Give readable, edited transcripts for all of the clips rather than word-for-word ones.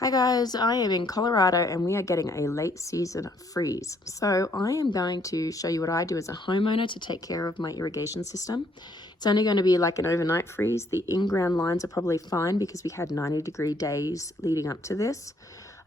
Hi guys, I am in Colorado and we are getting a late season freeze. So I am going to show you what I do as a homeowner to take care of my irrigation system. It's only going to be like an overnight freeze. The in-ground lines are probably fine because we had 90-degree days leading up to this.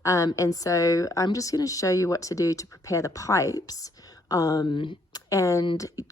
And so I'm just going to show you what to do to prepare the pipes and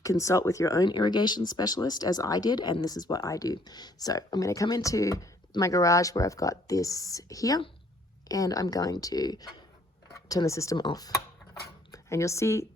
consult with your own irrigation specialist as I did, and this is what I do. So I'm going to come into my garage where I've got this here, and I'm going to turn the system off. And you'll see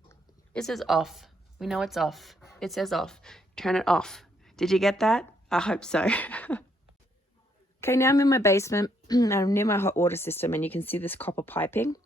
it says off. We know it's off. It says off. Turn it off. Did you get that? I hope so. Okay, now I'm in my basement. I'm near my hot water system, and you can see this copper piping.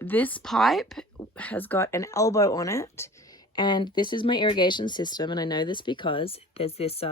This pipe has got an elbow on it, and this is my irrigation system, and I know this because there's this,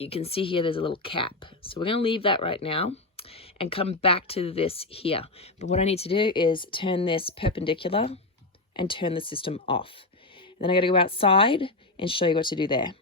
you can see here there's a little cap. So we're going to leave that right now and come back to this here. But what I need to do is turn this perpendicular and turn the system off. Then I got to go outside and show you what to do there.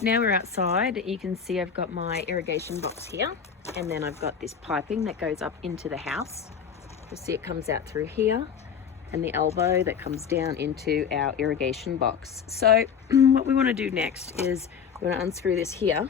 Now we're outside. You can see I've got my irrigation box here, and then I've got this piping that goes up into the house. You'll see it comes out through here, and the elbow that comes down into our irrigation box. So what we want to do next is we're going to unscrew this here.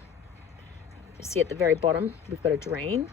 You see at the very bottom we've got a drain.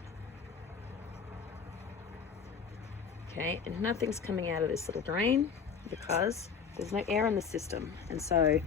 Okay, and nothing's coming out of this little drain because there's no air in the system. And so we're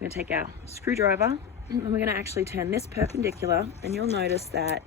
going to take our screwdriver and we're going to actually turn this perpendicular, and you'll notice that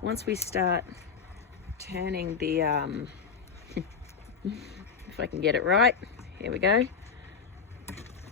once we start turning the if I can get it right, here we go,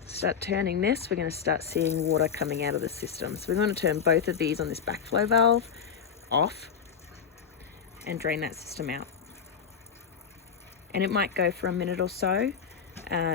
start turning this, we're going to start seeing water coming out of the system. So we're going to turn both of these on this backflow valve off and drain that system out. And it might go for a minute or so.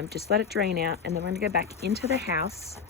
Just let it drain out, and then we're going to go back into the house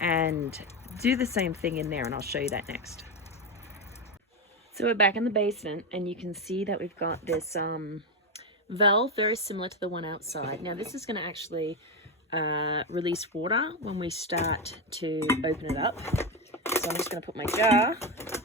and do the same thing in there, and I'll show you that next. So we're back in the basement, and you can see that we've got this valve very similar to the one outside. Now this is going to actually release water when we start to open it up. So I'm just going to put my jar.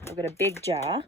I've got a big jar.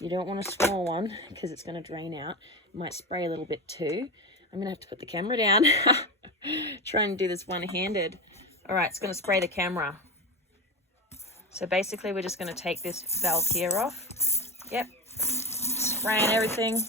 You don't want a small one because it's going to drain out. It might spray a little bit too. I'm going to have to put the camera down. Try and do this one-handed. All right, it's going to spray the camera. So basically we're just going to take this valve here off. Yep, spraying everything.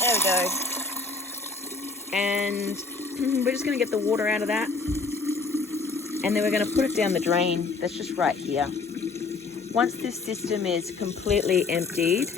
There we go. And we're just going to get the water out of that. And then we're going to put it down the drain. That's just right here. Once this system is completely emptied,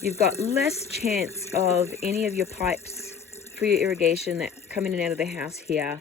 you've got less chance of any of your pipes for your irrigation that come in and out of the house here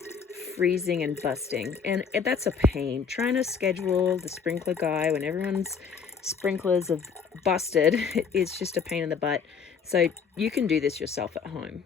freezing and busting. And that's a pain. Trying to schedule the sprinkler guy when everyone's sprinklers have busted is just a pain in the butt. So you can do this yourself at home.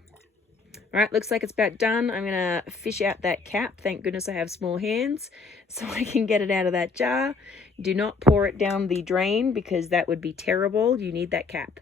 All right, looks like it's about done. I'm gonna fish out that cap. Thank goodness I have small hands so I can get it out of that jar. Do not pour it down the drain because that would be terrible. You need that cap.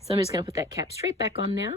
So I'm just gonna put that cap straight back on now.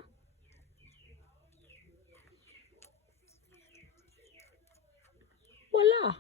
Voila.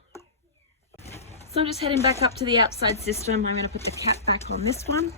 So I'm just heading back up to the outside system. I'm gonna put the cap back on this one.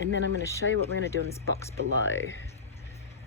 And then I'm going to show you what we're going to do in this box below.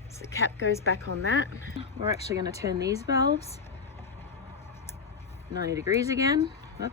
So the cap goes back on that. We're actually going to turn these valves 90 degrees again. Oop.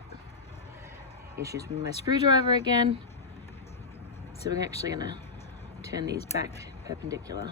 Issues with my screwdriver again. So we're actually going to turn these back perpendicular.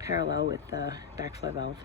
Parallel with the backflow valve.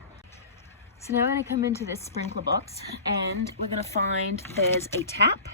So now we're going to come into this sprinkler box, and we're going to find there's a tap.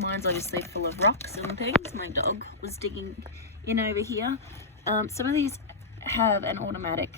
Mine's obviously full of rocks and things. My dog was digging in over here. Some of these have an automatic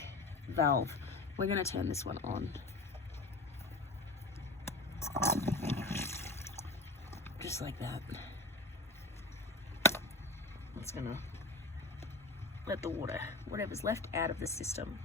valve. We're going to turn this one on. Just like that. It's going to let the water, whatever's left, out of the system.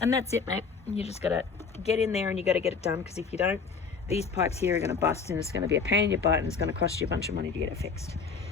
And that's it, mate. You just got to get in there and you got to get it done, because if you don't, these pipes here are going to bust and it's going to be a pain in your butt and it's going to cost you a bunch of money to get it fixed.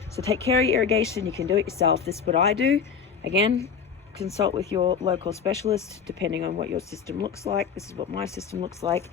So take care of your irrigation. You can do it yourself. This is what I do. Again, consult with your local specialist depending on what your system looks like. This is what my system looks like.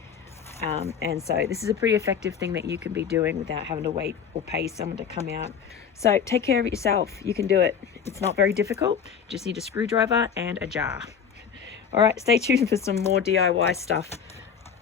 And so this is a pretty effective thing that you can be doing without having to wait or pay someone to come out. So take care of it yourself. You can do it. It's not very difficult. You just need a screwdriver and a jar. All right, stay tuned for some more DIY stuff.